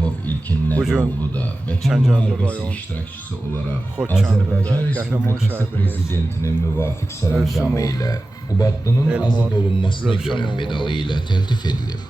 Müslümov İlkin Nəbioğlu da Vətən müharibəsi iştirakçısı olaraq Azərbaycan Respublikası Prezidentinin müvafiq sərəncamı ilə Qubadlının azad olunmasına görə medalı ilə təltif edilib.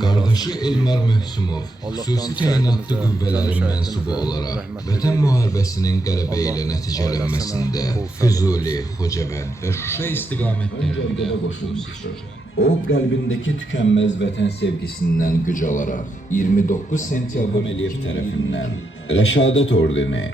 Qardaşı Elmar Müslümov xüsusi təyinatlı qüvvələrin mənsubu olaraq Vətən müharibəsinin qələbə ilə nəticələnməsində Füzuli, Xocavənd və Şuşa istiqamətlərində xüsusi. O, qəlbindəki tükənməz vətən sevgisindən güc alaraq 29 sentyabr Əliyev tərəfindən Rəşadət ordeni,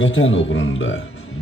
vətən uğrunda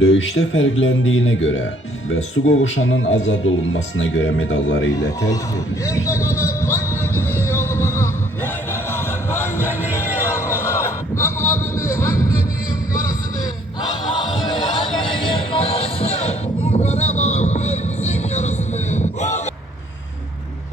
döyüşdə fərqləndiyinə görə və su qovuşanın azad olunmasına görə medalları ilə təltif edilir.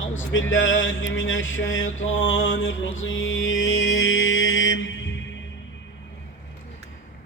أعوذ بالله من الشيطان الرجيم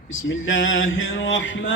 بسم الله الرحمن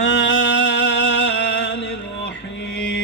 الرحيم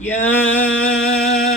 ياسين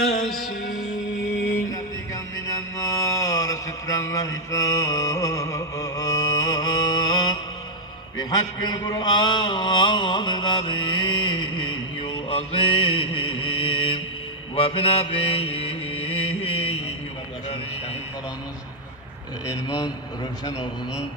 من النار سترا وحسابا بحق القرآن العظيم azim ve binabihi şehit falanız Elman Rövşənoğlu'nun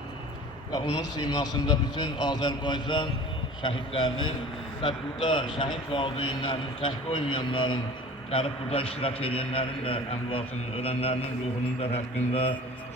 ve onun simasında bütün Azerbaycan şehitlerinin ve burada şehit valideynlerini tək koymayanların gelip burada iştirak edenlerin de envasının, ölenlerinin ruhunun da hakkında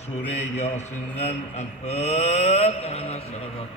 Sure-i Yasin'den El-Fatiha salavat.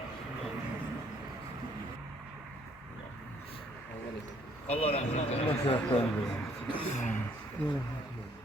Allah rahmet eylesin.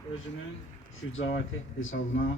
Özünün şücaəti hesabına,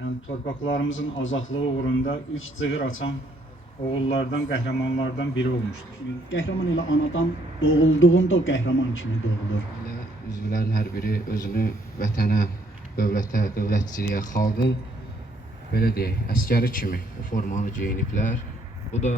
yəni torpaqlarımızın azadlığı uğrunda ilk cığır açan oğullardan, qəhrəmanlardan biri olmuşdur. Qəhrəman ilə anadan doğulduğunda o qəhrəman kimi doğulur. Üzvlərin hər biri özünü vətənə, dövlətə, dövlətçiliyə, xalqın belə deyək, əskəri kimi formanı geyiniblər. Bu da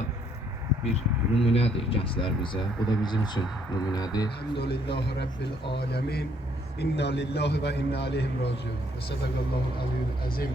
bir nümunədir gənclərimizə. Bu da bizim üçün nümunədir. Elhamdülillahi Rabbil alemin. İnna lillahi ve inna aleyhim raciun. Ve sadakallahul aliyyul azim.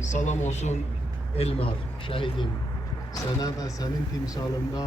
Salam olsun Elmar, şəhidim. Sənə və sənin timsalında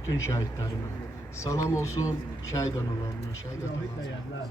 bütün şəhidlərimə. Salam olsun şəhid analarına, şəhid dəyərlər,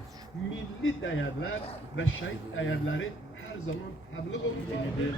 milli dəyərlər və şəhid dəyərləri hər zaman təbliğ olunur.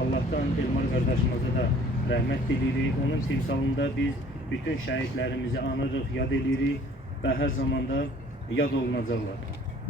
Allah'tan Elmar qardaşımıza da rəhmət dilirik. Onun timsalında biz bütün şəhidlərimizi anırıq, yad edirik və hər zamanda yad olunacaqlar.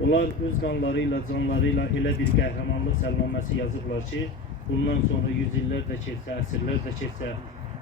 Onlar öz qanlarıyla, canlarıyla elə bir qəhrəmanlıq səlnaməsi yazıblar ki, bundan sonra 100 illər də keçsə, əsrlər də keçsə,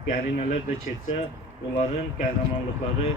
qərinələr də keçsə, onların qəhrəmanlıqları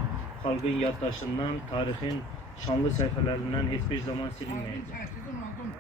xalqın yaddaşından, tarixin şanlı səhifələrindən heç bir zaman silinməyəcək. Sizin aldın,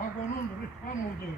vagonun rütban oldu,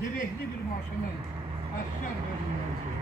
dirəkli bir maşının, asker gözünüzü,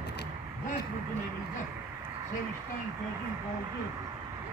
zəng vurdun evində, sevinçdən gözün doldu.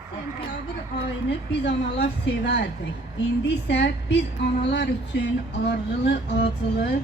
Sentyabr ayını biz analar sevərdik. İndi isə biz analar üçün arğılı, acılı,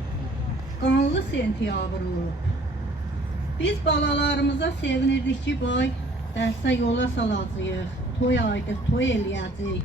qanlı sentyabr olub. Biz balalarımıza sevinirdik ki, boy, dərsə yola salacağıq, toy aydıq, toy eləyəcək.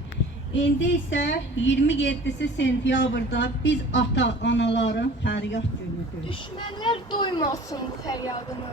İndi isə 27 sentyabrda biz ata-anaların fəryad günüdür. Düşmənlər duymasın bu fəryadımı,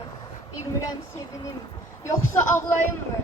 bilmirəm sevinim, yoxsa ağlayım mı?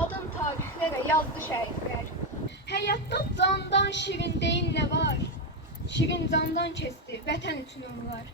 Adım tarixlərə yazdı şəhidlər. Həyatda candan şirin deyim nə var? Şirin candan kesti, vətən üçün onlar.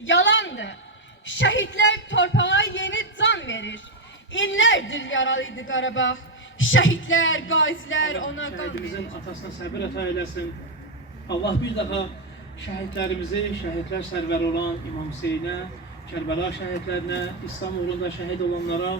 Yalandır. Şəhidlər torpağa yeni can verir. İllərdir yaralıydı Qarabağ. Şəhidlər, qazilər ona qan verir. Şəhidimizin atasına səbir əta eləsin. Allah bir daha şəhidlərimizi, şəhidlər sərvəri olan İmam Hüseynə, Kərbəla şəhidlərinə, İslam uğrunda şəhid olanlara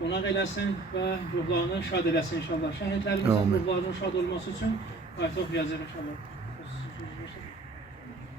qonaq eləsin və ruhlarını şad eləsin inşallah. Şəhidlərimizin ruhlarının şad olması üçün ayət oxuyacaq inşallah.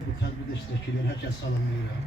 Bu tədbirdə iştirak edən hər kəs salamlayıram.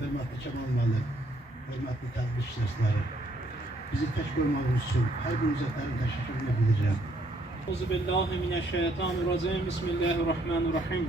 Hörmətli Kemal müəllim, hörmətli tədbir iştirakçıları, bizi tək qoymağınız üçün hər birinizə dərin təşəkkürümü bildirirəm. Euzubillahimineşşeytanirracim. Bismillahirrahmanirrahim.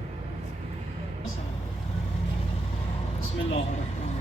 Bismillahirrahmanirrahim.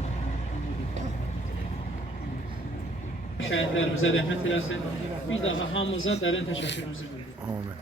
Şəhidlərimizə rəhmət eləsin. Bir daha hamımıza dərin təşəkkürümüzü bildirir. Amin.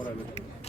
moral etməsin.